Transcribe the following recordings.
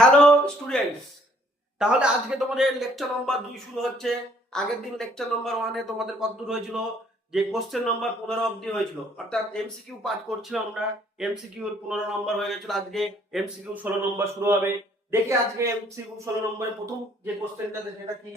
Hello students, তাহলে আজকে তোমাদের লেকচার নাম্বার 2 শুরু হচ্ছে। আগের দিন লেকচার নাম্বার 1 এ তোমাদের কতদূর হয়েছিল, যে কোশ্চেন নাম্বার 15 অবধি হয়েছিল, অর্থাৎ এমসিকিউ পাঠ করছিলাম আমরা। এমসিকিউ 15 নম্বর হয়ে গেছিল, আজকে এমসিকিউ 16 নম্বর শুরু হবে। দেখি আজকে এমসিকিউ 16 নম্বরের প্রথম যে কোশ্চেনটা আছে সেটা কি,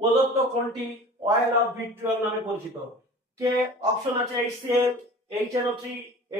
প্রদত্ত কোনটি অয়েল অফ ভিট্রিয়ল নামে পরিচিত? কে অপশন আছে HCl, HNO3,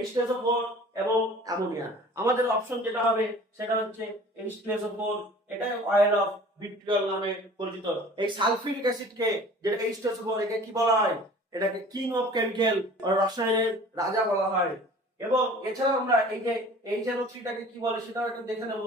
H2SO4 এবং অ্যামোনিয়া। আমাদের অপশন যেটা হবে সেটা হচ্ছে H2SO4, এটাই অয়েল অফ ভিট্রিয়ল নামে পরিচিত। এই সালফিউরিক অ্যাসিডকে, যেটা H2SO4, একে কি বলা হয়? এটাকে কিং অফ কেমিক্যাল, রসায়নের রাজা বলা হয়। এবং এছাড়া আমরা এই যে HNO3 টাকে কি বলে সেটাও একটু দেখে নেব।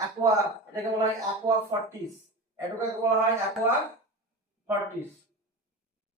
অ্যাকোয়া, এটাকে বলা হয় অ্যাকোয়া ফর্টিস, এটাকে বলা হয় অ্যাকোয়া ফর্টিস।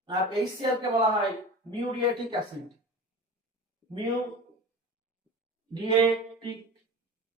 আর HCl কে বলা হয় মিউরিয়েটিক অ্যাসিড, মিউরিয়েটিক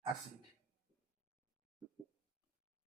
অ্যাসিড।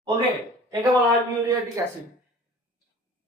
ওকে, একে বলা হয় মিউরিয়েটিক অ্যাসিড।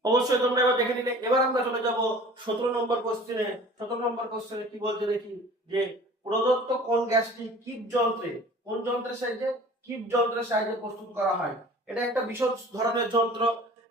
অবশ্যই তোমরা এবার দেখে নিলে। এবার আমরা চলে যাব 17 নম্বর কোশ্চেনে। 17 নম্বর কোশ্চেনে কি বলছে দেখি, যে প্রদত্ত কোন গ্যাসটি কিপ যন্ত্রে, কোন যন্ত্রের সাহায্যে? কিপ যন্ত্রের সাহায্যে প্রস্তুত করা হয়। এটা একটা বিশেষ ধরনের যন্ত্র,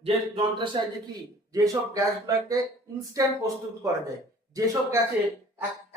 যে যন্ত্রের সাহায্যে কি যেসব গ্যাসগুলোকে ইনস্ট্যান্ট প্রস্তুত করা যায়। যেসব গ্যাসে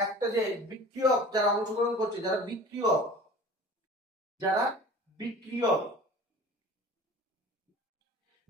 একটা যে বিক্রিয়ক যারা অংশগ্রহণ করছে, যারা বিক্রিয়ক,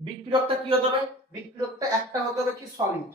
বিক্রিয়কটা কি হতে হবে? বিক্রিয়কটা একটা হতে হবে কি সলিড।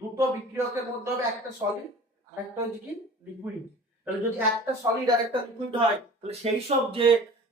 দুটো বিক্রিয়কের মধ্যে হবে একটা সলিড আর একটা হচ্ছে কি লিকুইড। তাহলে যদি একটা সলিড আর একটা লিকুইড হয়, তাহলে সেই সব যে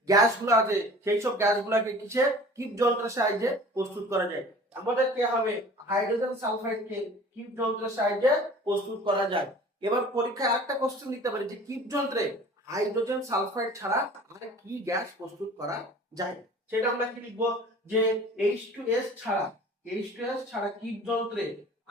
গ্যাসগুলো আছে সেই সব গ্যাসগুলোকে কিসে, কিপ যন্ত্রের সাহায্যে প্রস্তুত করা যায়। আমাদের কি হবে, হাইড্রোজেন সালফাইডকে কিপ যন্ত্রের সাহায্যে প্রস্তুত করা যায়। এবার পরীক্ষায় একটা কোশ্চেন দিতে পারে যে কিপ যন্ত্রে হাইড্রোজেন সালফাইড ছাড়া আর কি গ্যাস প্রস্তুত করা যায়। সেটা আমরা কি লিখবো, যে H2S ছাড়া, H2S ছাড়া কিপ যন্ত্রে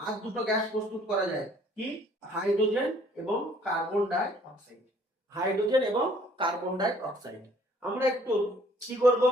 আর দুটো গ্যাস প্রস্তুত করা যায়, কি? হাইড্রোজেন এবং কার্বন ডাই অক্সাইড। হাইড্রোজেন এবং কার্বন ডাই অক্সাইড। আমরা একটু কি করব,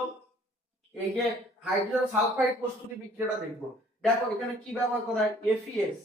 এই যে হাইড্রোজেন সালফাইড প্রস্তুতি বিক্রিয়াটা দেখব। দেখো এখানে কি ব্যবহার করা হয়, FeS,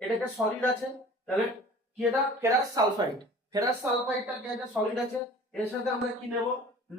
এটাকে সলিড আছে, তাহলে কি এটা ফেরাস সালফাইড। ফেরাস সালফাইডটা কি আছে, সলিড আছে। এর সাথে আমরা কি নেব,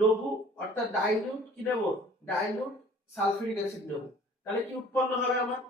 লঘু অর্থাৎ ডাইলিউট কি নেব, ডাইলিউট সালফিউরিক অ্যাসিড নেব। তাহলে কি উৎপন্ন হবে আমার,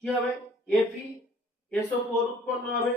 কি হবে, FeSO4 উৎপন্ন হবে,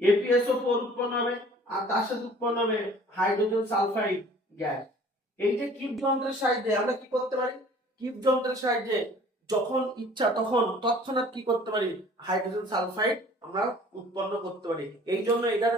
FeSO4 উৎপন্ন হবে, আর তার সাথে উৎপন্ন হবে হাইড্রোজেন সালফাইড গ্যাস। এই যে কিপ যন্ত্রের সাহায্যে আমরা কি করতে পারি, কিপ যন্ত্রের সাহায্যে যখন ইচ্ছা তখন তৎক্ষণাৎ কি করতে পারি, হাইড্রোজেন সালফাইড আমরা উৎপন্ন করতে পারি। এই জন্য এটা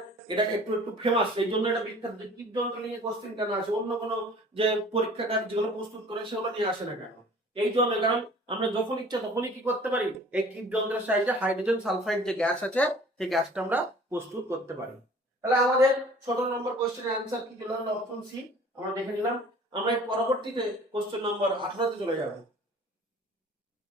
একটু একটু ফেমাস, এই জন্য এটা বিখ্যাত। যে কিপ যন্ত্র নিয়ে কোশ্চেন কেন আসে, অন্য কোনো যে পরীক্ষাগার যেগুলো প্রস্তুত করে সেগুলো নিয়ে আসে না কেন? এই জন্য, কারণ আমরা যখন ইচ্ছা তখনই কি করতে পারি, এই কিপ যন্ত্রের সাহায্যে হাইড্রোজেন সালফাইড যে গ্যাস আছে সেই গ্যাসটা আমরা প্রস্তুত করতে পারি। তাহলে আমাদের 17 নম্বর কোশ্চেনের অ্যান্সার কি ছিল, অপশন সি আমরা দেখে নিলাম। আমরা পরবর্তীতে কোশ্চেন নম্বর 18 তে চলে যাব।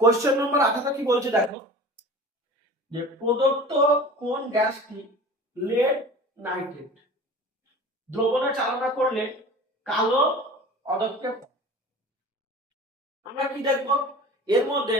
কোশ্চেন নম্বর 18 কি বলছে দেখো, যে প্রদত্ত কোন গ্যাসটি লেড নাইট্রেট দ্রবণে চালনা করলে কালো অদক্ষেপ? আমরা কি দেখব, এর মধ্যে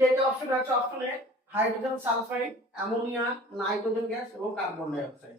কে কে অপশন আছে? অপশনে hydrogen sulphide, ammonia, nitrogen gas এবং কার্বন ডাই অক্সাইড।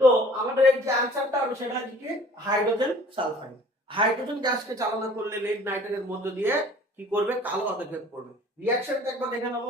তো আমাদের এই যে অ্যানসারটা হবে সেটা হচ্ছে কি হাইড্রোজেন সালফাইড। হাইড্রোজেন গ্যাসকে চালনা করলে লেড নাইট্রেটের মধ্য দিয়ে কি করবে, কালো পদক্ষেপ করবে। রিঅ্যাকশনটা একবার দেখে নেব।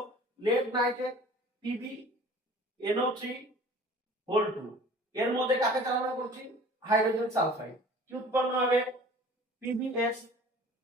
লেড নাইট্রেট PbNO3(2), এর মধ্যে কাকে চালনা করছি, হাইড্রোজেন সালফাইড। কি উৎপন্ন হবে, PbS,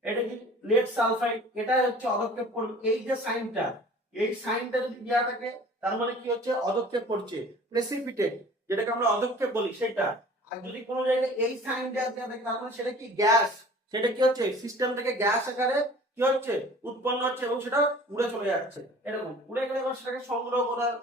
এটা কি লেড সালফাইড, এটা হচ্ছে অদক্ষেপ করবে। এই যে সাইনটা, এই সাইনটা যদি দেওয়া থাকে তার মানে কি হচ্ছে, অদক্ষেপ করছে, প্রেসিপিটেট, যেটাকে আমরা অদক্ষেপ বলি সেটা। আর যদি কোনো জায়গায় এই সাইন দেওয়া থাকে তার মানে সেটা কি গ্যাস, সেটা কি হচ্ছে সিস্টেম থেকে গ্যাস আকারে কি হচ্ছে, উৎপন্ন হচ্ছে এবং সেটা উড়ে চলে যাচ্ছে। এরকম উড়ে গেলে এবার সেটাকে সংগ্রহ করার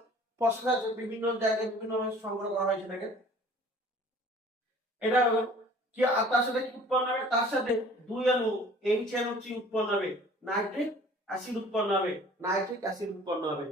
প্রসেস আছে, বিভিন্ন জায়গায় বিভিন্ন ভাবে সংগ্রহ করা হয় সেটাকে। এটা কি, আর তার সাথে কি উৎপন্ন হবে, তার সাথে দুই অণু HNO3 উৎপন্ন হবে, নাইট্রিক অ্যাসিড উৎপন্ন হবে, নাইট্রিক অ্যাসিড উৎপন্ন হবে।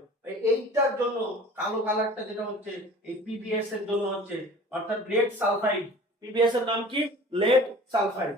এইটার জন্য কালো কালারটা যেটা হচ্ছে এই PbS এর জন্য হচ্ছে, অর্থাৎ লেড সালফাইড। PbS এর নাম কি, লেড সালফাইড।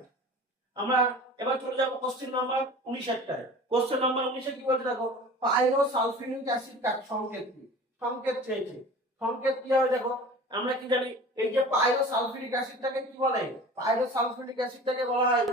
আমরা এবার চলে যাব কোশ্চেন নাম্বার 19 টায়। কোশ্চেন নাম্বার 19 কি বলছে দেখো, পাইরোসালফিউরিক অ্যাসিড কার সংকেত কি? সংকেত চেয়েছে। সংকেত কি হবে দেখো, আমরা কি জানি এই যে পাইরোসালফিউরিক অ্যাসিডটাকে কি বলে? পাইরোসালফিউরিক অ্যাসিডটাকে বলা হয়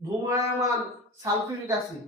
ধূমায়মান সালফিউরিক অ্যাসিড।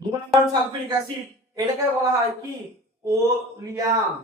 ধূমায়মান সালফিউরিক অ্যাসিড এটাকে বলা হয় কি? ওলিয়াম।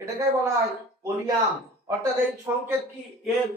এটাকে বলা হয় ওলিয়াম। অর্থাৎ এই সংকেত কি? এর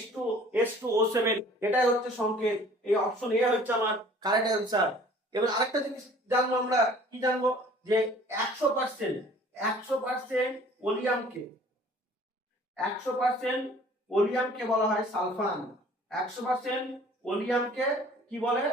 H2S2O7 এটাই হচ্ছে সংকেত। এই অপশন এ হচ্ছে আমার কারেক্ট অ্যান্সার। এবার আরেকটা জিনিস জানবো আমরা, কি জানবো? যে 100% ওলিয়ামকে 100% ওলিয়ামকে বলা হয় সালফান। 100% ওলিয়ামকে কি বলে?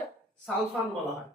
সালফান বলা হয়।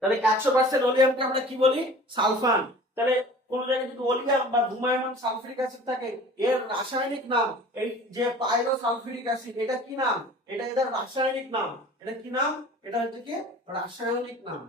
তাহলে 100% ওলিয়ামকে আমরা কি বলি? সালফান। তাহলে কোন জায়গায় যদি ওলিয়াম বা ধূমায়মান সালফিউরিক অ্যাসিড থাকে, এর রাসায়নিক নাম এই যে পাইরোসালফিউরিক অ্যাসিড, এটা কি নাম? এটা এদের রাসায়নিক নাম। এটা কি নাম? এটা হচ্ছে কি রাসায়নিক নাম।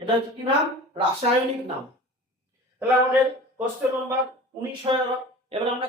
এটা হচ্ছে কি নাম? রাসায়নিক নাম। তাহলে আমাদের কোশ্চেন নাম্বার 19 হয়ে গেল। এবার আমরা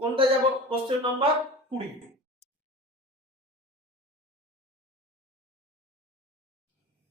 কোনটা যাব? Question number 20।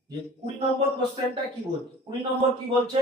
যে 20 নম্বর কোশ্চেনটা কি বলছে? 20 নম্বর কি বলছে?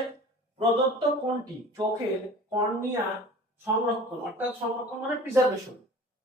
প্রদত্ত কোনটি চোখের কর্নিয়া সংরক্ষণ, অর্থাৎ সংরক্ষণ মানে প্রিজার্ভেশন,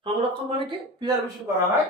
সংরক্ষণ মানে কি? প্রিজার্ভেশন করা হয়,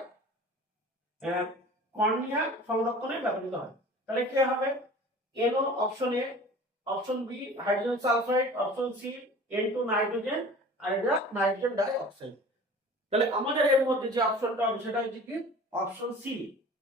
কর্নিয়া সংরক্ষণে ব্যবহৃত হয়। তাহলে কি হবে? NO option A, option B hydrogen sulphide, option C N2 nitrogen, আর এটা নাইট্রোজেন ডাই অক্সাইড। তাহলে আমাদের এর মধ্যে যে অপশনটা হবে সেটা হচ্ছে কি? Option C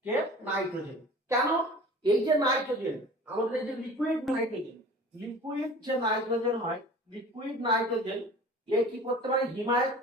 K nitrogen. কেন? এই যে নাইট্রোজেন, আমাদের এই যে লিকুইড নাইট্রোজেন, লিকুইড যে নাইট্রোজেন হয়, লিকুইড নাইট্রোজেন এ কি করতে পারে? হিমায়ক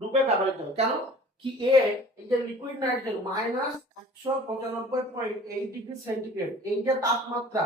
রূপে ব্যবহৃত হয়। কেন? কি এই যে লিকুইড নাইট্রোজেন -195.8 ডিগ্রি সেন্টিগ্রেড এই যে তাপমাত্রা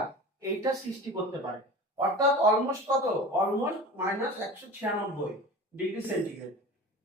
এইটা সৃষ্টি করতে পারে। অর্থাৎ অলমোস্ট কত? Almost -196 degree centigrade.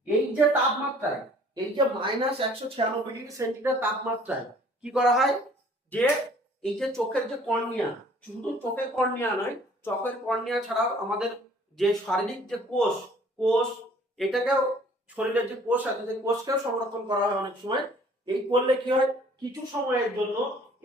এই যে তাপমাত্রায়, এই যে -196 ডিগ্রি সেন্টিগ্রেড তাপমাত্রায় কি করা হয়? যে এই যে চোখের যে কর্নিয়া, শুধু চোখের কর্নিয়া নয়, চোখের কর্নিয়া ছাড়াও আমাদের যে শারীরিক যে কোষ এটাকেও, শরীরের যে কোষ আছে সেই কোষকেও সংরক্ষণ করা হয় অনেক সময়। এই করলে কি হয়? কিছু সময়ের জন্য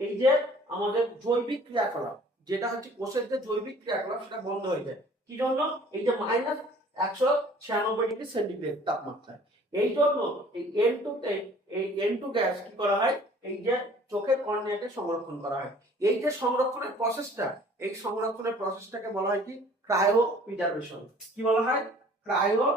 এই যে আমাদের জৈবিক ক্রিয়াকলাপ, যেটা হচ্ছে কোষের যে জৈবিক ক্রিয়াকলাপ, সেটা বন্ধ হয়ে যায়। কি জন্য? এই যে -196 ডিগ্রি সেন্টিগ্রেড তাপমাত্রায়। এই জন্য এই N2 তে, এই N2 গ্যাস কি করা হয়? এই যে চোখের কর্নিয়াকে সংরক্ষণ করা হয়। এই যে সংরক্ষণের প্রসেসটা, এই সংরক্ষণের প্রসেসটাকে বলা হয় কি? Cryo preservation. কি বলা হয়? Cryo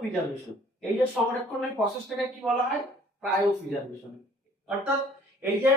preservation. এই যে সংরক্ষণের প্রসেসটাকে কি বলা হয়? Cryo preservation. অর্থাৎ এই যে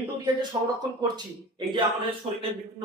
N2 দিয়ে যে সংরক্ষণ করছি, এই যে আমাদের শরীরের বিভিন্ন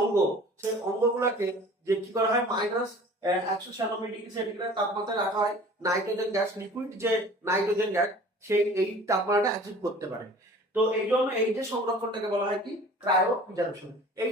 অঙ্গ, সেই অঙ্গগুলোকে যে কি করা হয়? -196 ডিগ্রি সেন্টিগ্রেড তাপমাত্রায় রাখা হয়। নাইট্রোজেন গ্যাস, লিকুইড যে নাইট্রোজেন গ্যাস, সেই এই তাপমাত্রাটা অ্যাচিভ করতে পারে। তো এই জন্য এই যে সংরক্ষণটাকে বলা হয় কি? Cryo preservation. এই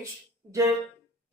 যে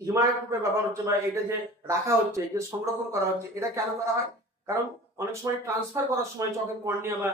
হিমায়ক রূপে ব্যবহার হচ্ছে বা এটা যে রাখা হচ্ছে, এই যে সংরক্ষণ করা হচ্ছে, এটা কেন করা হয়? কারণ অনেক সময় ট্রান্সফার করার সময় চোখের কর্নিয়া বা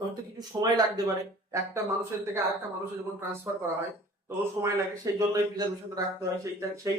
হয়তো কিছু সময় লাগতে পারে, একটা মানুষের থেকে আরেকটা মানুষে যখন ট্রান্সফার করা হয় তখন সময় লাগে, সেই জন্য এই প্রিজার্ভেশনটা রাখতে হয়। সেই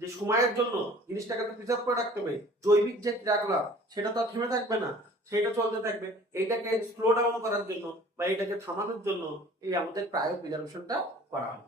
যে সময়ের জন্য জিনিসটাকে তো প্রিজার্ভ করে রাখতে হবে। জৈবিক যে ক্রিয়াকলাপ সেটা তো থেমে থাকবে না, সেটা চলতে থাকবে। এইটাকে স্লো ডাউন করার জন্য বা এইটাকে থামানোর জন্য এই আমাদের ক্রায়ো প্রিজার্ভেশনটা করা হয়।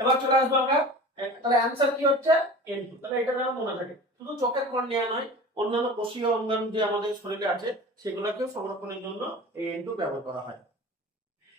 এবার চলে আসবো আমরা, তাহলে অ্যান্সার কি হচ্ছে? N2। তাহলে এটা যেন মনে থাকে, শুধু চোখের কর্নিয়া নয়, অন্যান্য কোষীয় অঙ্গাণু যে আমাদের শরীরে আছে সেগুলোকেও সংরক্ষণের জন্য এই N2 ব্যবহার করা হয়।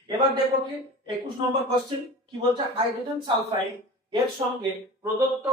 এবার দেখো কি 21 নম্বর কোশ্চেন কি বলছে? হাইড্রোজেন সালফাইড এর সঙ্গে প্রদত্ত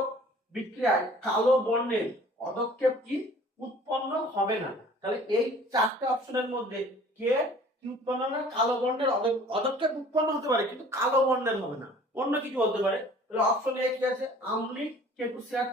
বিক্রিয়ায় কালো বর্ণের পদক্ষেপ কি উৎপন্ন হবে না? তাহলে এই চারটে অপশনের মধ্যে কে কি উৎপন্ন হবে না? কালো বর্ণের পদক্ষেপ উৎপন্ন হতে পারে, কিন্তু কালো বর্ণের হবে না, অন্য কিছু হতে পারে। তাহলে অপশন এ কি আছে? আম্লিক K2CR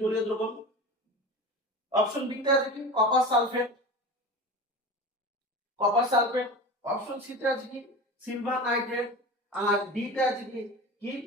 জলীয় দ্রবণ। অপশন বি তে আছে কি? Copper sulphate. অপশন সি তে আছে কি? Silver nitrate. আর ডি তে আছে কি?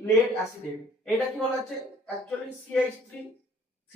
Lead acetate. এটা কি বলা হচ্ছে? অ্যাকচুয়ালি CH3 C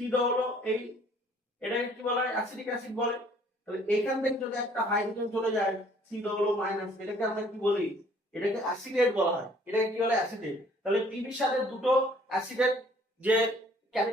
এটাকে কি বলা হয়? অ্যাসিডিক অ্যাসিড বলে। তাহলে এখান থেকে যদি একটা হাইড্রোজেন চলে যায় COO-, এটাকে আমরা কি বলি? এটাকে অ্যাসিডেট বলা হয়। এটাকে কি বলে? অ্যাসিডেট। তাহলে পিভির সাথে দুটো অ্যাসিডেট যে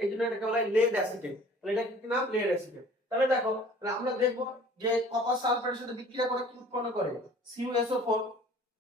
এই জন্য এটাকে বলা হয় লেড অ্যাসিডেট। তাহলে এটা কি নাম? Lead acetate. তাহলে দেখো, তাহলে আমরা দেখবো যে কপার সালফাইডের সাথে বিক্রিয়া করে কি উৎপন্ন করে? CuSO4।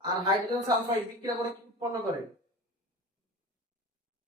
আর হাইড্রোজেন সালফাইড বিক্রিয়া করে কি উৎপন্ন করে?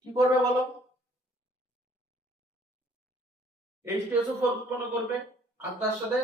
কি করবে বলো? H2SO4 উৎপন্ন করবে। আর তার সাথে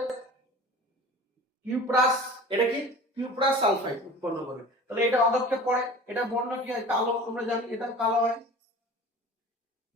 কিউপ্রাস, এটা কি? কিউপ্রাস সালফাইড উৎপন্ন করবে। তাহলে এটা অদক্ষেপ পড়ে। এটা বর্ণ কি হয়? কালো। আমরা জানি এটা কালো হয়।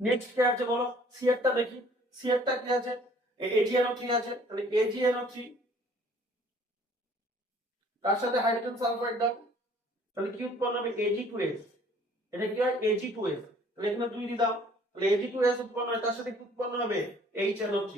নেক্সট কি আছে বলো? সিএরটা দেখি। সিএরটা কি আছে? AgNO3 আছে। তাহলে AgNO3 তার সাথে হাইড্রোজেন সালফাইড দাও, তাহলে কি উৎপন্ন হবে? Ag2S। এটা কি হয়? Ag2S। তাহলে এখানে 2 দিয়ে দাও, তাহলে Ag2S উৎপন্ন হয়, তার সাথে কি উৎপন্ন হবে? HNO3।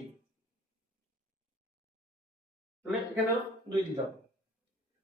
তাহলে এখানে 2 দিয়ে দাও,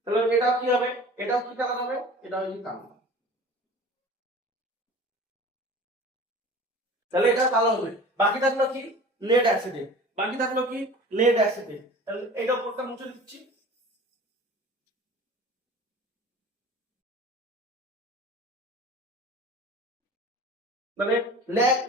তাহলে এটা কি হবে? এটাও কি কালার হবে? এটা হচ্ছে কালো। তাহলে এটা কালো হবে। বাকি থাকলো কি? Lead acetate. বাকি থাকলো কি? Lead acetate. তাহলে এইটা উপরটা মুছে দিচ্ছি। মানে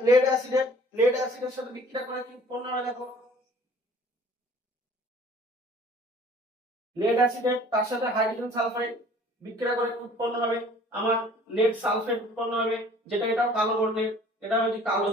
লেড অ্যাসিডের সাথে বিক্রিয়া করে কি উৎপন্ন হয়? দেখো, লেড অ্যাসিডেট তার সাথে হাইড্রোজেন সালফাইড বিক্রিয়া করে কি উৎপন্ন হবে? আমার লেড সালফেট উৎপন্ন হবে, যেটা এটাও কালো বর্ণের। এটা হচ্ছে কালো।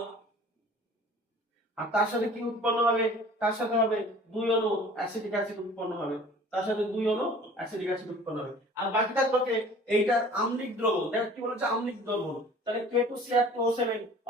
আর তার সাথে কি উৎপন্ন হবে? তার সাথে হবে 2 অণু অ্যাসিটিক অ্যাসিড উৎপন্ন হবে। তার সাথে 2 অণু অ্যাসিটিক অ্যাসিড উৎপন্ন হবে। আর বাকি থাকলো কে? এইটার আম্লিক দ্রবণ। দেখো কি বলেছে? আম্লিক দ্রবণ। তাহলে K2Cr2O7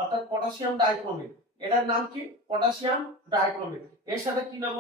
অর্থাৎ পটাশিয়াম ডাইক্রোমেট। এটার নাম কি? Potassium dichromate. এর সাথে কি নেব?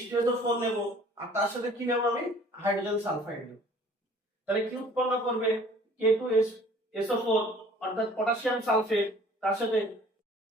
H2SO4 নেব। আর তার সাথে কি নেব? আমি হাইড্রোজেন সালফাইড নেব। তাহলে কি উৎপন্ন করবে? K2SO4 অর্থাৎ পটাশিয়াম সালফেট, তার সাথে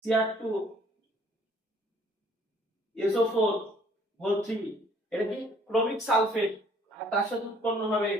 Cr2SO4 এটা কি? Chromic sulphate. আর তার সাথে উৎপন্ন হবে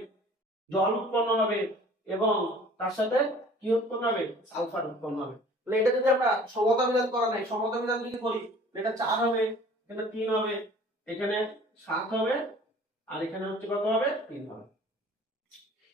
জল উৎপন্ন হবে, এবং তার সাথে কি উৎপন্ন হবে? সালফার উৎপন্ন হবে। তাহলে এটা যদি আমরা সমতা বিধান করা নাই, সমতা বিধান যদি করি, এটা 4 হবে, এখানে 3 হবে, এখানে 7 হবে, আর এখানে হচ্ছে কত হবে? 3 হবে।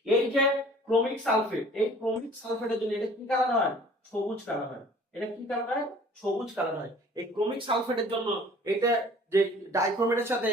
এই যে ক্রোমিক সালফেট, এই ক্রোমিক সালফেটের জন্য এটা কি কালার হয়? সবুজ কালার হয়। এটা কি কালার হয়? সবুজ কালার হয়। এই ক্রোমিক সালফেটের জন্য এটা যে ডাইক্রোমেটের সাথে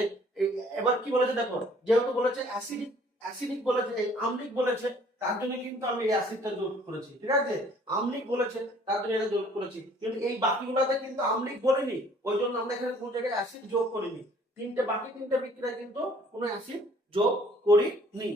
এবার কি বলেছে দেখো, যেহেতু বলেছে অ্যাসিডিক, অ্যাসিডিক বলেছে, এই আম্লিক বলেছে, তার জন্য কিন্তু আমি এই অ্যাসিডটা যোগ করেছি। ঠিক আছে, আম্লিক বলেছে তার জন্য এটা যোগ করেছি, কিন্তু এই বাকিগুলোতে কিন্তু আম্লিক বলিনি, ওই জন্য আমরা এখানে কোনো জায়গায় অ্যাসিড যোগ করিনি। বাকি তিনটে বিক্রিয়ায় কিন্তু কোনো অ্যাসিড যোগ করিনি।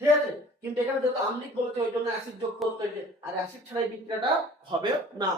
ঠিক আছে, কিন্তু এখানে যেহেতু আম্লিক বলেছে ওই জন্য অ্যাসিড যোগ করতে হয়েছে। আর অ্যাসিড ছাড়া এই বিক্রিয়াটা হবে না।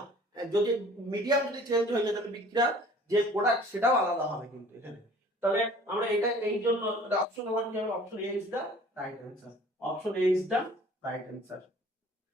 যদি মিডিয়াম যদি চেঞ্জ হয়ে যায় তাহলে বিক্রিয়া যে প্রোডাক্ট সেটাও আলাদা হবে কিন্তু এখানে। তাহলে আমরা এটা এই জন্য অপশন 1 কি হবে? Option A is the right answer. Option A is the right answer.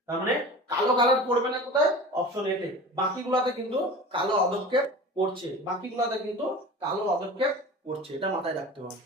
তার মানে কালো কালার পড়বে না কোথায়? অপশন এ তে। বাকিগুলোতে কিন্তু কালো অদক্ষেপ পড়ছে, বাকিগুলোতে কিন্তু কালো অদক্ষেপ পড়ছে, এটা মাথায় রাখতে হবে।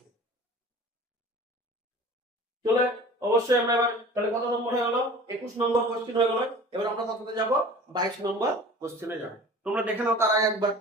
চলে, অবশ্যই আমরা এবার তাহলে কত নম্বর হয়ে গেল? 21 নম্বর কোশ্চেন হয়ে গেল। এবার আমরা কততে যাব? 22 নম্বর কোশ্চেনে যাব। তোমরা দেখে নাও তার আগে একবার।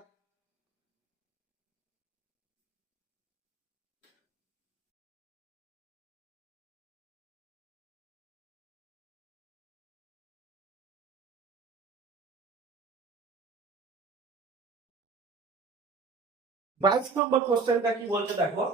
বাইশ নম্বর কোশ্চেনটা কি বলছে দেখো,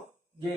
যে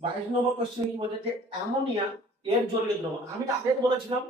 22 নম্বর কোশ্চেন কি বলছে যে অ্যামোনিয়া এর জলীয় দ্রবণ। আমি আগে বলেছিলাম,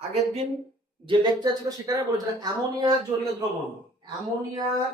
আগের দিন যে লেকচার ছিল সেখানে বলেছিলাম অ্যামোনিয়ার জলীয় দ্রবণ। অ্যামোনিয়ার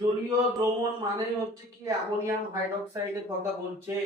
জলীয় দ্রবণ মানে হচ্ছে কি? অ্যামোনিয়াম হাইড্রোক্সাইডের কথা বলছে।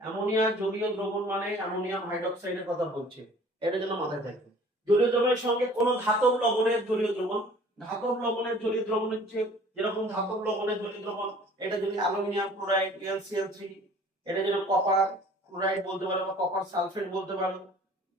অ্যামোনিয়ার জলীয় দ্রবণ মানে অ্যামোনিয়াম হাইড্রোক্সাইডের কথা বলছে, এটা যেন মাথায় থাকে। জলীয় দ্রবণের সঙ্গে কোন ধাতব লবণের জলীয় দ্রবণ, ধাতব লবণের জলীয় দ্রবণ হচ্ছে যেরকম ধাতব লবণের জলীয় দ্রবণ, এটা যদি অ্যালুমিনিয়াম ক্লোরাইড AlCl3, এটা যেন কপার ক্লোরাইড বলতে পারো বা কপার সালফেট বলতে পারো।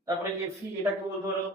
তারপরে Fe, এটাকে বলতে পারো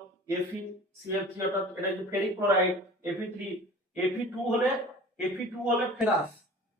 FeCl3, অর্থাৎ এটা যে ফেরিক ক্লোরাইড Fe3। Fe2 হলে, Fe2 হলে ফেরাস,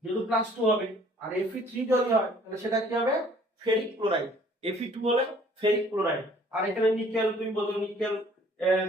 যেহেতু +2 হবে। আর Fe3 যদি হয় তাহলে সেটা কি হবে? Ferric chloride. Fe2 হলে ফেরিক ক্লোরাইড। আর এখানে নিকেল, তুমি বলছো নিকেল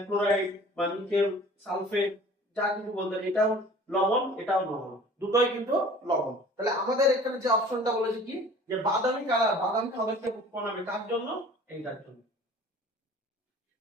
ক্লোরাইড বা নিকেল সালফেট, যা কিছু বলতে, এটাও লবণ, এটাও লবণ। দুটোই কিন্তু লবণ। তাহলে আমাদের এখানে যে অপশনটা বলেছে কি যে বাদামি কালার, বাদামি অদক্ষেপ উৎপন্ন হবে কার জন্য? এইটার জন্য।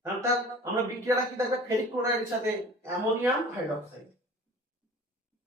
অর্থাৎ আমরা বিক্রিয়াটা কি থাকবে, ফেরিক ক্লোরাইডের সাথে অ্যামোনিয়াম হাইড্রোক্সাইড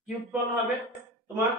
কি উৎপন্ন হবে, তোমার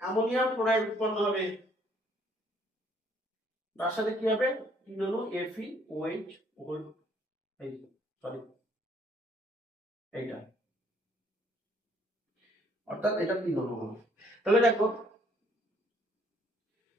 অ্যামোনিয়াম ক্লোরাইড উৎপন্ন হবে, তার সাথে কি হবে 3 অণু FeOH এই সরি এইটা, অর্থাৎ এটা 3 অণু হবে। তাহলে দেখো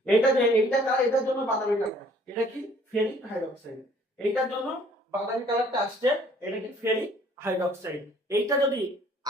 এইটা যে এইটা এটার জন্য বাদামি কালার, এটা কি ফেরিক হাইড্রোক্সাইড, এইটার জন্য বাদামি কালারটা আসছে, এটা কি ফেরিক হাইড্রোক্সাইড। এইটা যদি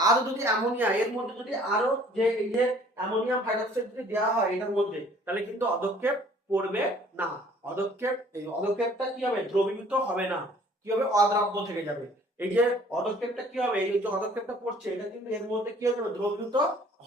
আর যদি অ্যামোনিয়া এর মধ্যে যদি আরো যে এই যে অ্যামোনিয়াম হাইড্রোক্সাইড যদি দেওয়া হয় এটার মধ্যে, তাহলে কিন্তু অদক্ষেপ পড়বে না। অদক্ষেপ, এই অদক্ষেপটা কি হবে, দ্রবীভূত হবে না, কি হবে, অদ্রাব্য থেকে যাবে। এই যে অদক্ষেপটা কি হবে, এই যে অদক্ষেপটা পড়ছে এটা কিন্তু এর মধ্যে কি হবে, দ্রবীভূত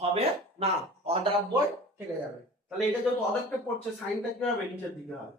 হবে না, অদ্রাব্য থেকে যাবে। তাহলে এটা যেহেতু অদক্ষেপ পড়ছে, সাইনটা কি হবে, নিচের দিকে হবে।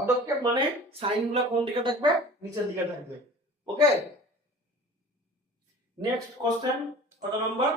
অদক্ষেপ মানে সাইন গুলা কোন দিকে থাকবে, নিচের দিকে থাকবে। ওকে, নেক্সট কোশ্চেন, কত নম্বর,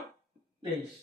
23।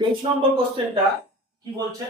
তেইশ নম্বর কোশ্চেনটা কি বলছে,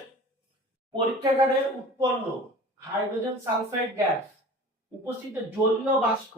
পরীক্ষাগারে উৎপন্ন হাইড্রোজেন সালফাইড গ্যাস উপস্থিত জলীয় বাষ্প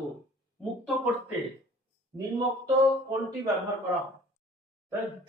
মুক্ত করতে নিম্নোক্ত কোনটি ব্যবহার করা হয়?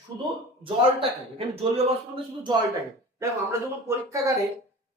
শুধু জলটাকে, এখানে জলীয় বাষ্প মানে শুধু জলটাকে। দেখো আমরা যখন পরীক্ষাগারে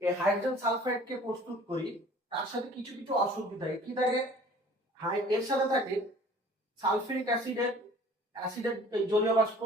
এই হাইড্রোজেন সালফাইডকে প্রস্তুত করি, তার সাথে কিছু কিছু অশুদ্ধি থাকে। কি থাকে, এর সাথে থাকে সালফিউরিক অ্যাসিডের এই জলীয় বাষ্প,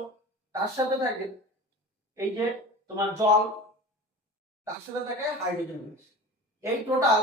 তার সাথে থাকে এই যে তোমার জল, তার সাথে থাকে হাইড্রোজেন গ্যাস। এই টোটাল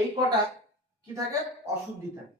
এই কটা কি থাকে, অশুদ্ধি থাকে।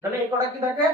তাহলে এই কটা কি থাকে,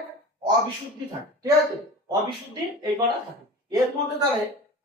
অবিশুদ্ধি থাকে। ঠিক আছে, অবিশুদ্ধি এই কটা থাকে। এর মধ্যে তাহলে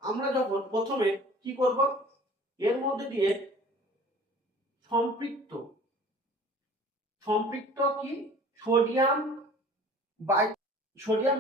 আমরা যখন প্রথমে কি করব, এর মধ্যে দিয়ে সম্পৃক্ত সম্পৃক্ত কি সোডিয়াম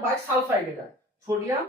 বাই সালফাইড, এটা সোডিয়াম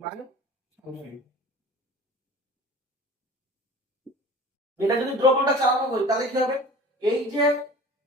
মানে সালফাইড। এটা যদি দ্রবণটা চালানো করি তাহলে কি হবে, এই যে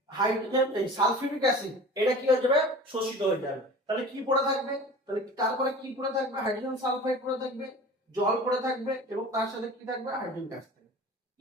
হাইড্রোজেন এই সালফিউরিক অ্যাসিড এটা কি হয়ে যাবে, শোষিত হয়ে যাবে। তাহলে কি পড়ে থাকবে, তাহলে তারপরে কি পড়ে থাকবে, হাইড্রোজেন সালফাইড পড়ে থাকবে, জল পড়ে থাকবে, এবং তার সাথে কি থাকবে, হাইড্রোজেন গ্যাস থাকবে।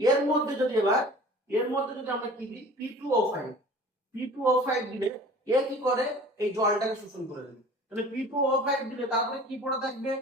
এর মধ্যে যদি আমরা কি দিই, P2O5 দিলে এ কি করে, এই জলটাকে শোষণ করে দেবে। তাহলে P2O5 দিলে তারপরে কি পড়ে থাকবে,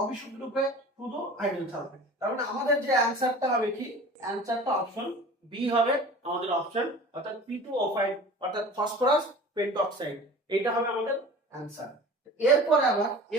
অবিশুদ্ধ রূপে শুধু হাইড্রোজেন সালফাইড। তার মানে আমাদের যে অ্যানসারটা হবে কি, অ্যানসারটা অপশন বি হবে আমাদের অপশন, অর্থাৎ P2O5 অর্থাৎ ফসফরাস পেন্টঅক্সাইড, এটা হবে আমাদের অ্যানসার।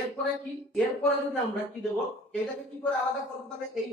এরপরে কি, এরপরে যদি আমরা কি দেব, এটাকে কি করে আলাদা করতে হবে, এই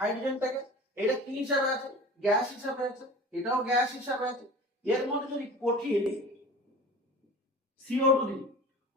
হাইড্রোজেনটাকে, এটা কি হিসাবে আছে, গ্যাস হিসাবে আছে, এটাও গ্যাস হিসাবে আছে। এর মধ্যে যদি কঠিন CO2 দিই,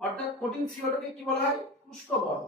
অর্থাৎ কঠিন CO2 কে কি বলা হয়, শুষ্ক বল।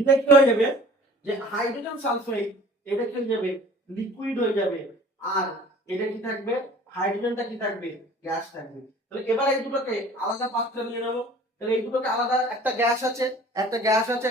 এটা কি হয়ে যাবে, যে হাইড্রোজেন সালফাইড এটা কি হয়ে যাবে, লিকুইড হয়ে যাবে, আর এটা কি থাকবে, হাইড্রোজেনটা কি থাকবে, গ্যাস থাকবে। তাহলে এবার এই দুটোকে আলাদা পাত্রে নিয়ে নেব। তাহলে এই দুটোকে আলাদা, একটা গ্যাস আছে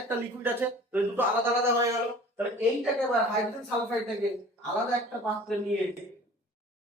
একটা লিকুইড আছে, তো এই দুটো আলাদা আলাদা হয়ে গেল। তাহলে এইটাকে এবার হাইড্রোজেন সালফাইডটাকে আলাদা একটা পাত্রে নিয়ে,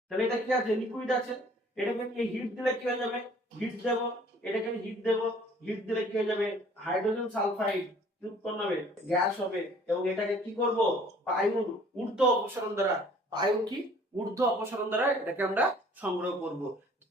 তাহলে এটা কি আছে, লিকুইড আছে, এটাকে নিয়ে হিট দিলে কি হয়ে যাবে, হিট দেব, এটাকে হিট দেব, হিট দিলে কি হয়ে যাবে, হাইড্রোজেন সালফাইড উৎপন্ন হবে, গ্যাস হবে, এবং এটাকে কি করব, বায়ুর ঊর্ধ্ব অপসারণ দ্বারা, বায়ুর কি ঊর্ধ্ব অপসারণ দ্বারা এটাকে আমরা সংগ্রহ করব।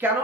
কেন,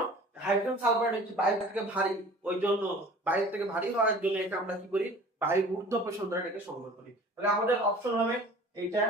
হাইড্রোজেন সালফাইড হচ্ছে বায়ু থেকে ভারী, ওই জন্য বায়ু থেকে ভারী হওয়ার জন্য এটা আমরা কি করি, বায়ুর ঊর্ধ্ব অপসারণ দ্বারা এটাকে সংগ্রহ করি। তাহলে আমাদের অপশন হবে এইটা,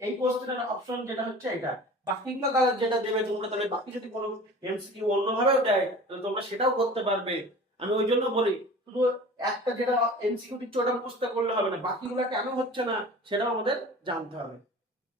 এই কোশ্চেনের অপশন যেটা হচ্ছে এটা। বাকিগুলো তাহলে যেটা দেবে তোমরা, তাহলে বাকি যদি কোনো এমসিকিউ অন্যভাবেও দেয় তাহলে তোমরা সেটাও করতে পারবে। আমি ওই জন্য বলি শুধু একটা যেটা এমসিকিউ দিচ্ছে ওটা মুখস্থ করলে হবে না, বাকিগুলো কেন হচ্ছে না সেটাও আমাদের জানতে হবে।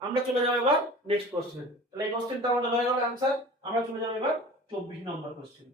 আমরা চলে যাবো এবার নেক্সট কোশ্চেন। তাহলে এই কোশ্চেনটা আমাদের হয়ে গেল অ্যানসার। আমরা চলে যাবো এবার 24 নম্বর কোশ্চেন।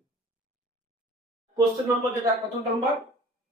কোশ্চেন নম্বর যেটা কত নম্বর,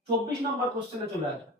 24 নম্বর কোশ্চেনে চলে আসবে।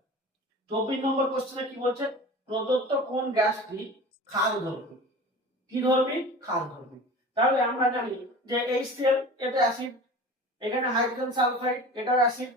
24 নম্বর কোশ্চেনে কি বলছে, প্রদত্ত কোন গ্যাসটি ক্ষার ধর্মী, কি ধর্মী, ক্ষার ধর্মী। তাহলে আমরা জানি যে HCl এটা অ্যাসিড, এখানে হাইড্রোজেন সালফাইড এটা অ্যাসিড,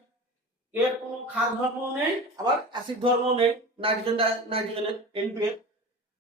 এর কোনো ক্ষার ধর্ম নেই আবার অ্যাসিড ধর্ম নেই, নাইট্রোজেনের N2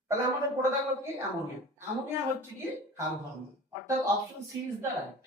তাহলে আমাদের পড়ে থাকলো কি অ্যামোনিয়া, অ্যামোনিয়া হচ্ছে কি ক্ষার ধর্ম, অর্থাৎ option C is the right.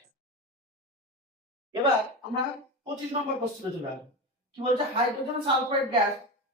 এবার আমরা 25 নম্বর কোশ্চেনে চলে আসবো, কি বলছে হাইড্রোজেন সালফাইড গ্যাস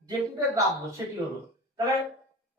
যেটিতে দ্রাব্য সেটি হলো, তাহলে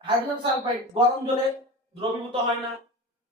হাইড্রোজেন সালফাইড গরম জলে দ্রবীভূত হয় না,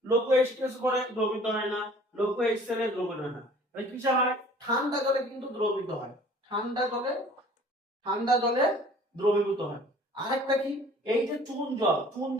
লোকো H2S করে দ্রবীভূত হয় না, লোকো HCl এ দ্রবীভূত হয় না, তাহলে কিসে হয়, ঠান্ডা জলে কিন্তু দ্রবীভূত হয়, ঠান্ডা জলে দ্রবীভূত হয়। আরেকটা কি, এই যে চুন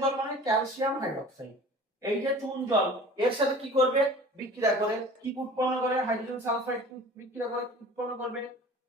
জল মানে ক্যালসিয়াম হাইড্রোক্সাইড, এই যে চুন জল এর সাথে কি করবে, বিক্রিয়া করে কি উৎপন্ন করে, হাইড্রোজেন সালফাইড বিক্রিয়া করে কি উৎপন্ন করবে,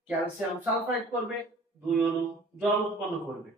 ক্যালসিয়াম সালফাইড করবে, দুই অণু জল উৎপন্ন করবে।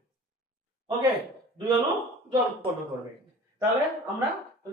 ওকে, দুই অণু জল উৎপন্ন করবে। তাহলে আমরা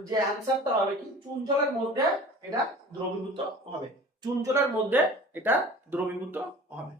যে অ্যানসারটা হবে কি, চুন জলের মধ্যে এটা দ্রবীভূত হবে, চুন জলের মধ্যে এটা দ্রবীভূত হবে।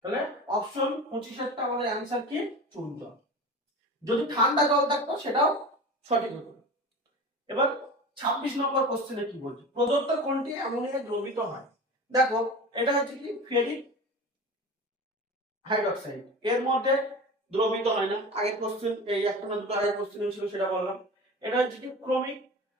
তাহলে অপশন 25 এরটা আমাদের অ্যানসার কি, চুন জল। যদি ঠান্ডা জল থাকতো সেটাও সঠিক হতো। এবার 26 নম্বর কোশ্চেনে কি বলছে, প্রদত্ত কোনটি অ্যামোনিয়া দ্রবীভূত হয়। দেখো এটা হচ্ছে কি ফেরিক হাইড্রোক্সাইড, এর মধ্যে দ্রবীভূত হয় না, আগের কোশ্চেন এই একটা না দুটো আগের কোশ্চেন ছিল সেটা বললাম। এটা হচ্ছে কি ক্রোমিক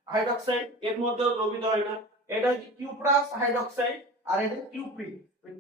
হাইড্রোক্সাইড, এর মধ্যেও দ্রবীভূত হয় না। এটা হচ্ছে কিউপ্রাস হাইড্রোক্সাইড, আর এটা কিউপ্রিক,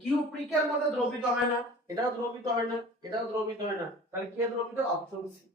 কিউপ্রিকের মধ্যে দ্রবীভূত হয় না, এটাও দ্রবীভূত হয় না, এটাও দ্রবীভূত হয় না, তাহলে কে দ্রবীভূত, অপশন সি।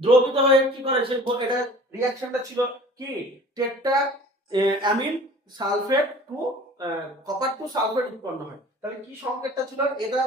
দ্রবীভূত হয়ে কি করে, সে এটা রিঅ্যাকশনটা ছিল কি tetra amine sulphate to copper two sulphate উৎপন্ন হয়। তাহলে কি সংকেতটা ছিল এটা,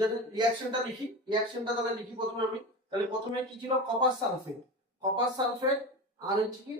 যদি রিঅ্যাকশনটা তাহলে লিখি প্রথমে আমি, তাহলে প্রথমে কি ছিল কপার সালফেট আর হচ্ছে কি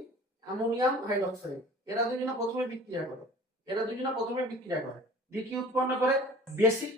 অ্যামোনিয়াম হাইড্রোক্সাইড, এরা দুজনে প্রথমে বিক্রিয়া করে, দিয়ে কি উৎপন্ন করে, বেসিক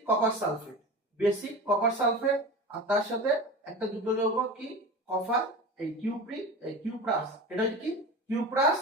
কপার সালফেট আর তার সাথে একটা যুক্ত যৌগ কি কপার, এই কিউপ্রাস, এটা হচ্ছে কি কিউপ্রাস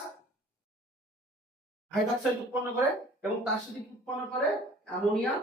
হাইড্রোক্সাইড উৎপন্ন করে এবং তার সাথে কি উৎপন্ন করে, অ্যামোনিয়াম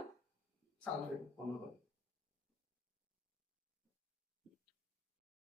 সালফেট উৎপন্ন করে।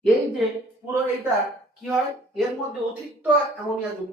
এই যে পুরো এটা কি হয়, এর মধ্যে অতিরিক্ত অ্যামোনিয়া যোগ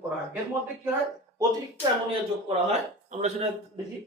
করা হয়, আমরা সেটা দেখি,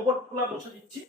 উপর খোলা বসে দিচ্ছি।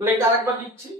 এটা আরেকবার দিচ্ছি,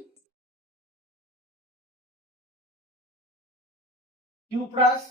কিউপ্রাস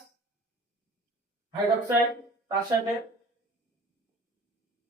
হাইড্রোক্সাইড তার সাথে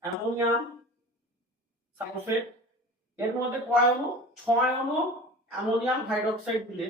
অ্যামোনিয়াম সালফেট, এর মধ্যে কয় অণু, 6 অণু অ্যামোনিয়াম হাইড্রোক্সাইড দিলে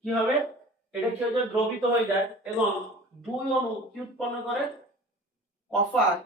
কি হবে, এটা কি হয়ে যায়, দ্রবীভূত হয়ে যায় এবং 2 অণু কি উৎপন্ন করে, কপার,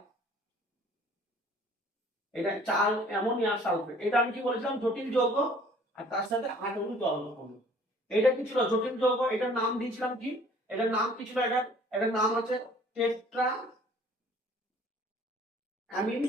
এটা 4 অ্যামোনিয়াম সালফেট, এটা আমি কি বলেছিলাম জটিল যৌগ, আর তার সাথে 8 অণু জল অণু। এটা কি ছিল, জটিল যৌগ, এটার নাম দিয়েছিলাম কি, এটার নাম কি ছিল, এটার নাম হচ্ছে টেট্রা অ্যামিন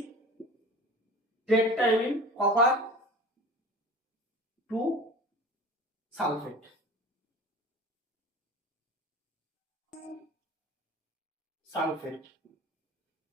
কপার 2 সালফেট,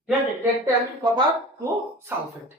ঠিক আছে, টেট্রা অ্যামিন কপার 2 সালফেট,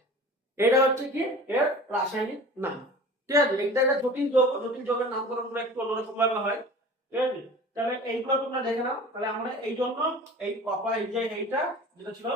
এটা হচ্ছে কি এর রাসায়নিক নাম। ঠিক আছে, এটা একটা জটিল যৌগের নামকরণ গুলো একটু অন্যরকম ভাবে হয়। ঠিক আছে, তাহলে এইগুলো তোমরা দেখে নাও। তাহলে আমরা এই জন্য এই কপার, এই যে এইটা যেটা ছিল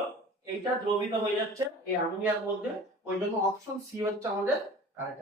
এইটা দ্রবীভূত হয়ে যাচ্ছে এই অ্যামোনিয়ার মধ্যে, ওই জন্য অপশন সি হচ্ছে আমাদের কারেক্ট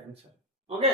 অ্যান্সার। ওকে,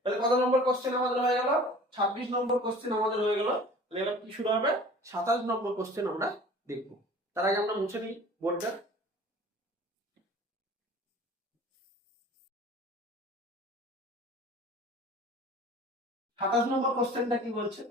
তাহলে কত নম্বর কোশ্চেন আমাদের হয়ে গেল, 26 নম্বর কোশ্চেন আমাদের হয়ে গেল। তাহলে এবার কি শুরু হবে, 27 নম্বর কোশ্চেন আমরা দেখব। তার আগে আমরা মুছে নিই বোর্ডটা। 27 নম্বর কোশ্চেনটা কি বলছে,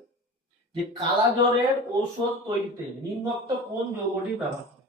যে কালাজ্বরের ঔষধ তৈরিতে নিম্নোক্ত কোন যৌগটি ব্যবহার করে।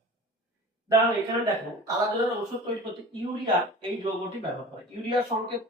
তাহলে এখানে দেখো কালাজ্বরের ঔষধ তৈরি করতে ইউরিয়া এই যৌগটি ব্যবহার করে, ইউরিয়ার সংকেত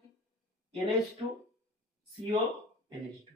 NH2 CO NH2।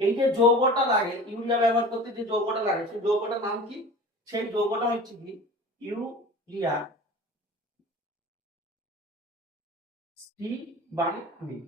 এই যে যৌগটা লাগে ইউরিয়া ব্যবহার করতে, যে যৌগটা লাগে সেই যৌগটার নাম কি, সেই যৌগটা হচ্ছে কি ইউরিয়া স্টিবামিন।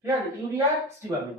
ঠিক আছে, ইউরিয়া স্টিবামিন।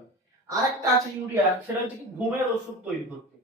আরেকটা আছে ইউরিয়া, সেটা হচ্ছে কি ঘুমের ওষুধ তৈরি করতে।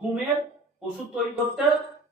ঘুমের ওষুধ তৈরি করতে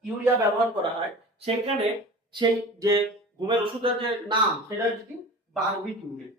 ইউরিয়া ব্যবহার করা হয়। সেখানে সেই যে ঘুমের ওষুধের যে নাম সেটা হচ্ছে কি বারবিটিউরেট।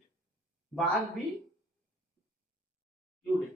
বারবিটিউরেট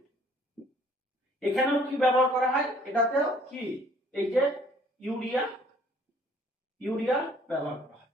এখানেও কি ব্যবহার করা হয়, এটাতেও কি এই যে ইউরিয়া ব্যবহার করা হয়।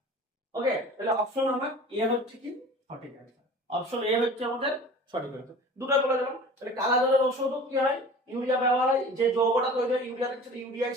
ওকে, তাহলে অপশন নাম্বার এ হচ্ছে কি সঠিক অ্যান্সার। অপশন এ হচ্ছে আমাদের সঠিক অ্যান্সার। দুটো বলে দিলাম। তাহলে কালা জ্বরের ওষুধও কি হয়, ইউরিয়া ব্যবহার হয়। যে যৌগটা তৈরি হয় ইউরিয়া থেকে সেটা ইউরিয়া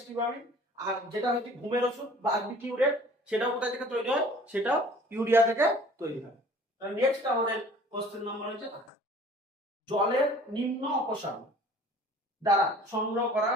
স্টিবামিন। আর যেটা হচ্ছে ঘুমের ওষুধ বারবিটিউরেট, সেটাও কোথা থেকে তৈরি হয়, সেটাও ইউরিয়া থেকে তৈরি হয়। তাহলে নেক্সট আমাদের কোশ্চেন নাম্বার হচ্ছে জলের নিম্ন অপসারণ দ্বারা সংগ্রহ করা।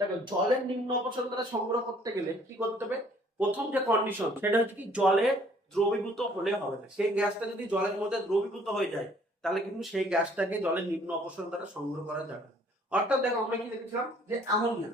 দেখো জলের নিম্ন অপসারণ দ্বারা সংগ্রহ করতে গেলে কি করতে হবে, প্রথম যে কন্ডিশন সেটা হচ্ছে কি জলে দ্রবীভূত হলে হবে না। সেই গ্যাসটা যদি জলের মধ্যে দ্রবীভূত হয়ে যায় তাহলে কিন্তু সেই গ্যাসটাকে জলের নিম্ন অপসারণ দ্বারা সংগ্রহ করা যাবে না। অর্থাৎ দেখো আমরা কি দেখেছিলাম যে অ্যামোনিয়া,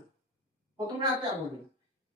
প্রথমে আছে অ্যামোনিয়া।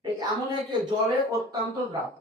এই অ্যামোনিয়াকে জলে অত্যন্ত দ্রাব্য,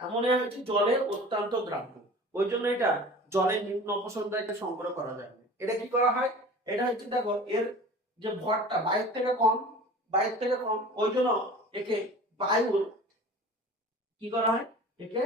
অ্যামোনিয়া হচ্ছে জলে অত্যন্ত দ্রাব্য, ওই জন্য এটা জলের নিম্ন অপসারণ দ্বারা সংগ্রহ করা যায় না। এটা কি করা হয়, এটা হচ্ছে দেখো এর যে ভরটা বাইরের থেকে কম, ওই জন্য একে বায়ুর কি করা হয়, একে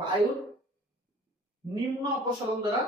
বায়ুর নিম্ন অপসারণ দ্বারা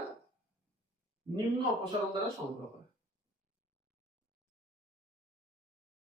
সংগ্রহ করে।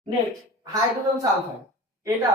নেক্সট হাইড্রোজেন সালফাইড, এটা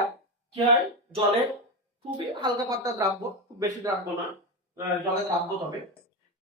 কি হয় জলে খুবই হালকা পাতলা দ্রাব্য, খুব বেশি দ্রাব্য না, জলে দ্রাব্য তবে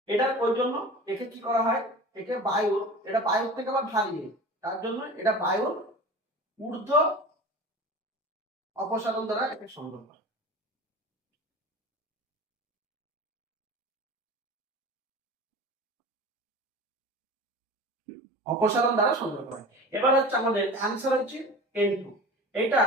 এটা, ওই জন্য একে কি করা হয়, একে বায়ুর, এটা বায়ুর থেকে আবার ভারী, তার জন্য এটা বায়ুর ঊর্ধ্ব অপসারণ দ্বারা একে সংগ্রহ করে। অপসারণ দ্বারা সংগ্রহ করে। এবার হচ্ছে আমাদের অ্যান্সার হচ্ছে N2, এটা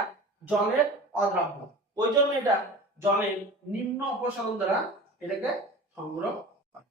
জলের অদ্রাব্য, ওই জন্য এটা জলের নিম্ন অপসারণ দ্বারা এটাকে সংগ্রহ করে।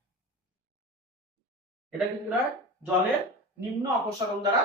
এটা কি হয়, জলের নিম্ন অপসারণ দ্বারা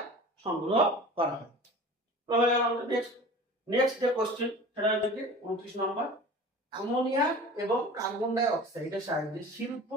সংগ্রহ করা হয়। নেক্সট যে কোশ্চেন সেটা হচ্ছে কি 29 নম্বর, অ্যামোনিয়া এবং কার্বন ডাই অক্সাইডের সাহায্যে শিল্প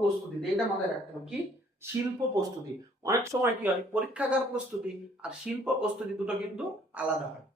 প্রস্তুতিতে এটা মাথায় রাখতে হবে কি শিল্প প্রস্তুতি। অনেক সময় কি হয় পরীক্ষাগার প্রস্তুতি আর শিল্প প্রস্তুতি দুটো কিন্তু আলাদা হয়,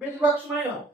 বেশিরভাগ সময় হয়।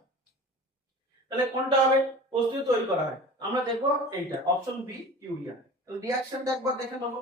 তাহলে কোনটা হবে, প্রস্তুতি তৈরি করা হয়, আমরা দেখবো এইটা অপশন বি ইউরিয়া। তাহলে রিঅ্যাকশনটা একবার দেখে নেব,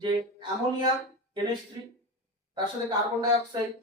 যে অ্যামোনিয়া NH3 তার সাথে কার্বন ডাই অক্সাইড,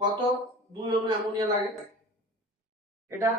কত 2 অণু অ্যামোনিয়া লাগে, এটা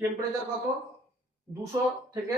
টেম্পারেচার কত 200 থেকে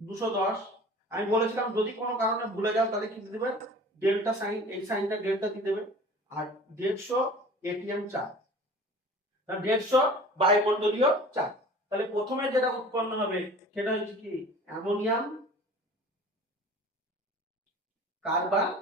210। আমি বলেছিলাম যদি কোনো কারণে ভুলে যাও তাহলে কি দিতে দেবে, ডেল্টা সাইন, এই সাইনটা ডেল্টা দিয়ে দেবে। আর 150 ATM চাপ, 150 বায়ুমণ্ডলীয় চাপ। তাহলে প্রথমে যেটা উৎপন্ন হবে সেটা হচ্ছে কি অ্যামোনিয়াম কার্বনেট।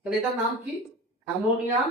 তাহলে এটার নাম কি অ্যামোনিয়াম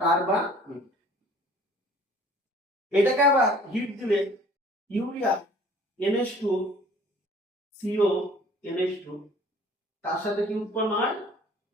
কার্বনেট। এটাকে আবার হিট দিলে ইউরিয়া NH2 CO NH2 তার সাথে কি উৎপন্ন হয়,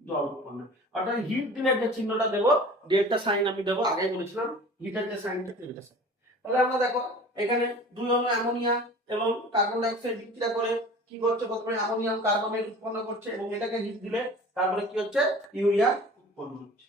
জল উৎপন্ন হয়। অর্থাৎ হিট দিলে যে চিহ্নটা দেবো ডেল্টা সাইন আমি দেবো, আগে বলেছিলাম হিটের যে সাইনটা ডেল্টা সাইন। তাহলে আমরা দেখো এখানে 2 অণু অ্যামোনিয়া এবং কার্বন ডাই অক্সাইড বিক্রিয়া করে কি করছে, প্রথমে অ্যামোনিয়াম কার্বনেট উৎপন্ন করছে এবং এটাকে হিট দিলে তারপরে কি হচ্ছে ইউরিয়া উৎপন্ন হচ্ছে।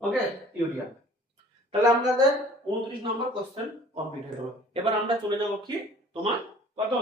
ওকে, ইউরিয়া। তাহলে আমাদের 29 নম্বর কোশ্চেন কমপ্লিট হয়ে গেল। এবার আমরা চলে যাব কি তোমার কত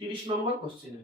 30 নম্বর কোশ্চেনে।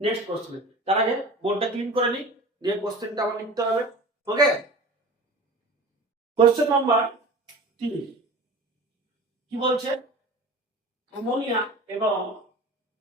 নেক্সট কোশ্চেনে তার আগে বোর্ডটা ক্লিন করে নিই, দিয়ে কোশ্চেনটা আবার লিখতে হবে। ওকে, কোশ্চেন নাম্বার 30 কি বলছে, অ্যামোনিয়া এবং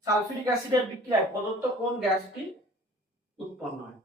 সালফিউরিক অ্যাসিডের বিক্রিয়ায় প্রদত্ত কোন গ্যাসটি উৎপন্ন হয়।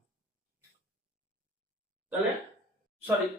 তাহলে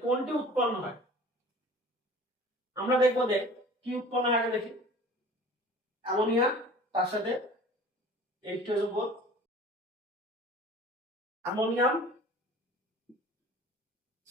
কোনটি উৎপন্ন হয়, আমরা দেখবো যে কি উৎপন্ন হয় আগে দেখি। অ্যামোনিয়া তার সাথে H2SO4, অ্যামোনিয়াম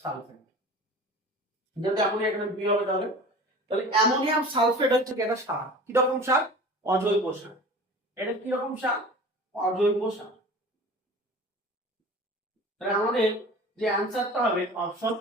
সালফেট, যদি অ্যামোনিয়া এখানে দুই হবে তাহলে অ্যামোনিয়াম সালফেট হচ্ছে কি একটা সার, কি রকম সার, অজৈব সার। এটা কি রকম সার, অজৈব সার। তাহলে আমাদের যে অ্যান্সারটা হবে option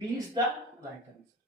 B is the right answer.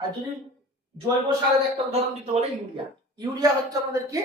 আর যদি জৈব সারের একটা উদাহরণ দিতে বলে ইউরিয়া, ইউরিয়া হচ্ছে আমাদের কি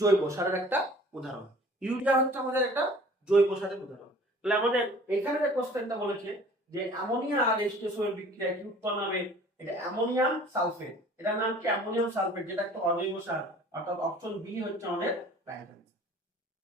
জৈব সারের একটা উদাহরণ, ইউরিয়া হচ্ছে আমাদের একটা জৈব সারের উদাহরণ। তাহলে আমাদের এখানে যে কোশ্চেনটা বলেছে যে অ্যামোনিয়া আর H2SO এর বিক্রিয়ায় কি উৎপন্ন হবে, এটা অ্যামোনিয়াম সালফেট, এটার নাম কি অ্যামোনিয়াম সালফেট, যেটা একটা অজৈব সার, অর্থাৎ অপশন বি হচ্ছে আমাদের রাইট অ্যান্সার।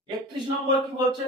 31 নম্বর কি বলছে,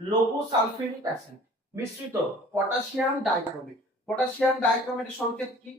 লঘু সালফিউরিক অ্যাসিড মিশ্রিত পটাশিয়াম ডাইক্রোমেট, পটাশিয়াম ডাইক্রোমেটের সংকেত কি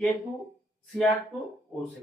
K2Cr2O7।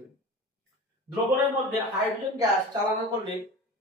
দ্রবণের মধ্যে হাইড্রোজেন গ্যাস চালনা করলে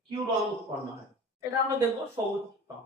কি রং উৎপন্ন হয়, এটা আমরা দেখবো সবুজ রং।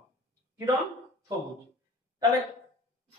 কি রং? সবুজ। তাহলে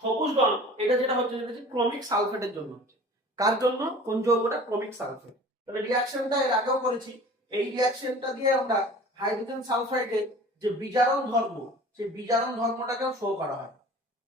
সবুজ রং এটা যেটা হচ্ছে ক্রোমিক সালফেটের জন্য হচ্ছে। কার জন্য? কোন যৌগটা? Chromic sulphate. তাহলে রিঅ্যাকশনটা এর আগেও করেছি, এই রিঅ্যাকশনটা দিয়ে আমরা হাইড্রোজেন সালফাইডের যে বিজারণ ধর্ম, সেই বিজারণ ধর্মটাকেও শো করা হয়।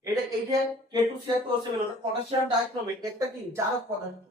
এটা এই যে K2Cr2O7 ওটা পটাশিয়াম ডাইক্রোমেট, একটা কি জারক পদার্থ,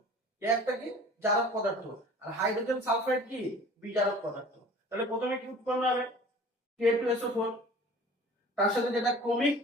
একটা কি জারক পদার্থ, আর হাইড্রোজেন সালফাইড কি বিজারক পদার্থ। তাহলে প্রথমে কি উৎপন্ন হবে K2SO4, তার সাথে যেটা ক্রোমিক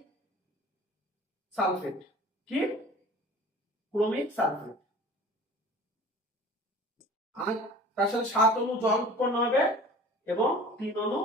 সালফেট, কি ক্রোমিক সালফেট, আর তার সাথে 7 অণু জল উৎপন্ন হবে এবং 3 অণু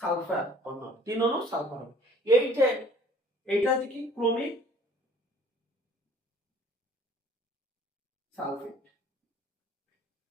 সালফার উৎপন্ন হবে, 3 অণু সালফার হবে। এই যে এইটা হচ্ছে কি ক্রোমিক সালফেট,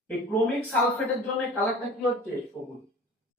এই ক্রোমিক সালফেটের জন্য কালারটা কি হচ্ছে সবুজ,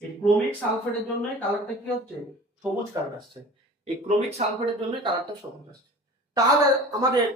এই ক্রোমিক সালফেটের জন্য কালারটা কি হচ্ছে সবুজ কালার আসছে, এই ক্রোমিক সালফেটের জন্য কালারটা সবুজ আসছে। তাহলে আমাদের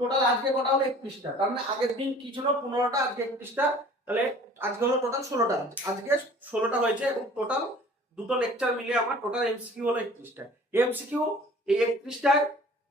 টোটাল আজকে কটা হলো 31টা, তার মানে আগের দিন কি ছিল 15টা, আজকে 31টা, তাহলে আজকে হলো টোটাল 16টা, আজকে 16টা হয়েছে এবং টোটাল দুটো লেকচার মিলিয়ে আমার টোটাল এমসিকিউ হলো 31টা। এমসিকিউ এই 31টায়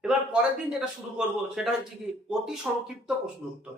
এবার পরের দিন যেটা শুরু করব সেটা হচ্ছে কি অতি সংক্ষিপ্ত প্রশ্ন উত্তর,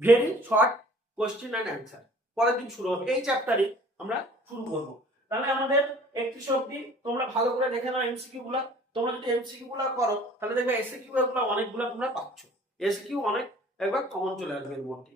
very short question and answer, পরের দিন শুরু হবে, এই চ্যাপ্টারে আমরা শুরু করব। তাহলে আমাদের 31 অবধি তোমরা ভালো করে দেখে নাও এমসিকিউ গুলা, তোমরা যদি এমসিকিউ গুলা করো তাহলে দেখবে এসকিউ গুলো অনেকগুলো তোমরা পাচ্ছ, এসকিউ অনেক একবার কমন চলে আসবে এর মধ্যে।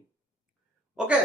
ওকে,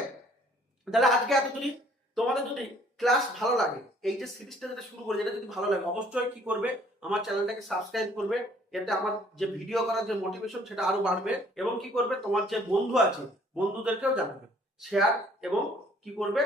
তাহলে আজকে এতদূরই। তোমাদের যদি ক্লাস ভালো লাগে, এই যে সিরিজটা যেটা শুরু করে যেটা যদি ভালো লাগে, অবশ্যই কি করবে আমার চ্যানেলটাকে সাবস্ক্রাইব করবে, এতে আমার যে ভিডিও করার যে মোটিভেশন সেটা আরো বাড়বে, এবং কি করবে তোমার যে বন্ধু আছে বন্ধুদেরকেও জানাবে, শেয়ার এবং কি করবে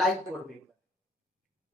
লাইক করবে।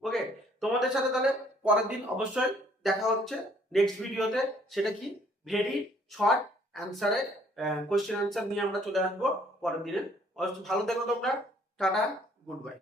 ওকে, তোমাদের সাথে তাহলে পরের দিন অবশ্যই দেখা হচ্ছে নেক্সট ভিডিওতে, সেটা কি ভেরি শর্ট অ্যান্সারে কোশ্চেন অ্যান্সার নিয়ে আমরা চলে আসবো পরের দিনে। ভালো থেকো তোমরা, টাটা, গুড বাই।